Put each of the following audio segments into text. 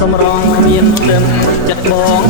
សំរងគ្មានព្រមចិត្តបង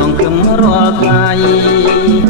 សង្ឃឹមរាល់ថ្ងៃ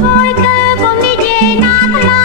ហើយទៅកុំនិយាយណាថ្លៃ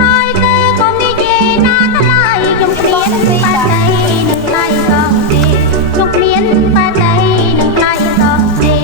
ហើយទៅកុំនិយាយណាថ្លៃខ្ញុំគ្មានបាតីនឹងថ្លៃសងទេខ្ញុំគ្មានបាតីនឹងថ្លៃសងទេ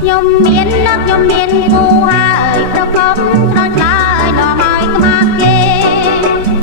ខ្ញុំមាននឹកខ្ញុំមានគូហើយប្រកបស្រស់ឆ្លើយដល់ហើយខ្មាស់គេ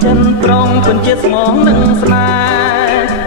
ចិនត្រង់ពិនជាស្មងនឹងស្នេហ៍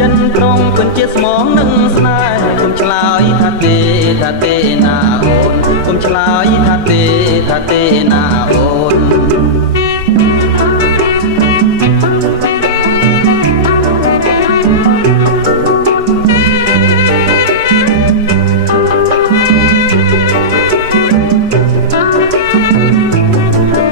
ចិនត្រង់ពិនជាស្មងនឹងស្នេហ៍គុំឆ្លើយថាទេណាអូនគុំឆ្លើយថាទេណាអូន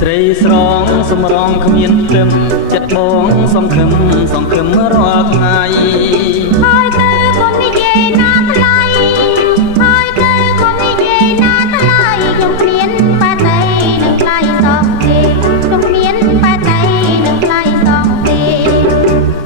ស្រីស្រងសំរងគ្មានព្រឹមចិត្តបងសង្ឃឹមរាល់ថ្ងៃហើយទៅកុំនិយាយណាថ្លៃហើយទៅកុំនិយាយណាថ្លៃខ្ញុំគ្មានបាតីនឹងថ្លៃសងទេខ្ញុំគ្មានបាតីនឹងថ្លៃសងទេ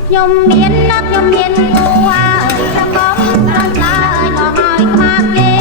ខ្ញុំមាននឹកខ្ញុំមានគូហើយប្រកបស្រស់ឆ្លើយដល់ហើយខ្មាស់គេ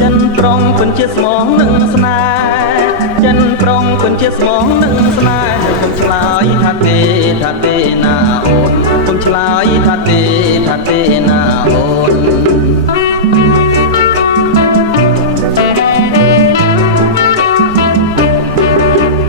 ចិនត្រង់ពិនជាស្មងនឹងស្នេហ៍ចិនត្រង់ពិនជាស្មងនឹងស្នេហ៍គុំឆ្លើយថាទេណាអូនគុំឆ្លើយថាទេណាអូន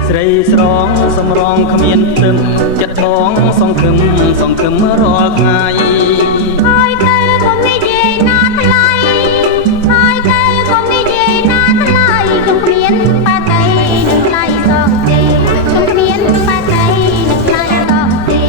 ស្រីស្រងសំរងគ្មានព្រឹមចិត្តបងសង្ឃឹមរាល់ថ្ងៃហើយទៅកុំនិយាយណាថ្លៃហើយទៅកុំនិយាយណាថ្លៃខ្ញុំគ្មានបាតីនឹងថ្លៃសងទេខ្ញុំគ្មានបាតីនឹងថ្លៃសងទេ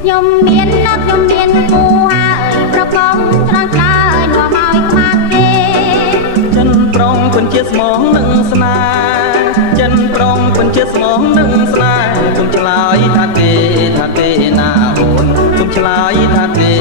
ខ្ញុំមាននឹកខ្ញុំមានគូហើយប្រកបស្រស់ឆ្លើយនាំឲ្យខ្មាស់គេចិនប្រងពិនជាស្មងនឹងស្នេហ៍ចិនប្រងពិនជាស្មងនឹងស្នេហ៍គុំឆ្លើយថាទេណាអូនគុំឆ្លើយថាទេ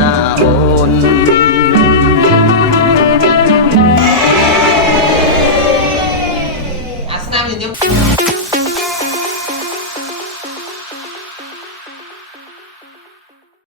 ណាអូន